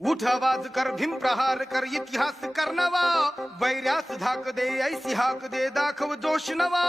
उठ आवाज कर भीम प्रहार कर इतिहास कर नवा वैर्यास धाक दे ऐसी हाक दे दाखव जोश नवा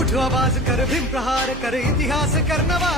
उठ आवाज कर भीम प्रहार कर इतिहास कर नवा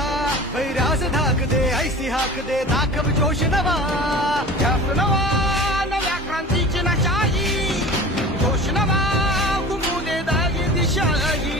वैरास धाक दे ऐसी हाक दे दाखव जोश नवा ध्यास नवा नव्या क्रांतीची नशाही जोश नवा घुमू दे दागी दिशाही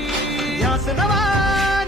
ध्यास नवा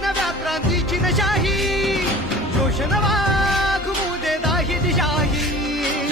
नव्या क्रांतीची नशाही जोश नवा घुमू दे दाही दिशाही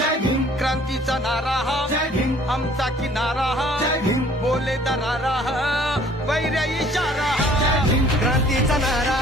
जय भीम क्रांतीचा नारा हा जय भीम आमचा किनारा हा जय भीम बोले दरारा हा वैर्य इशारा हा क्रांतीचा नारा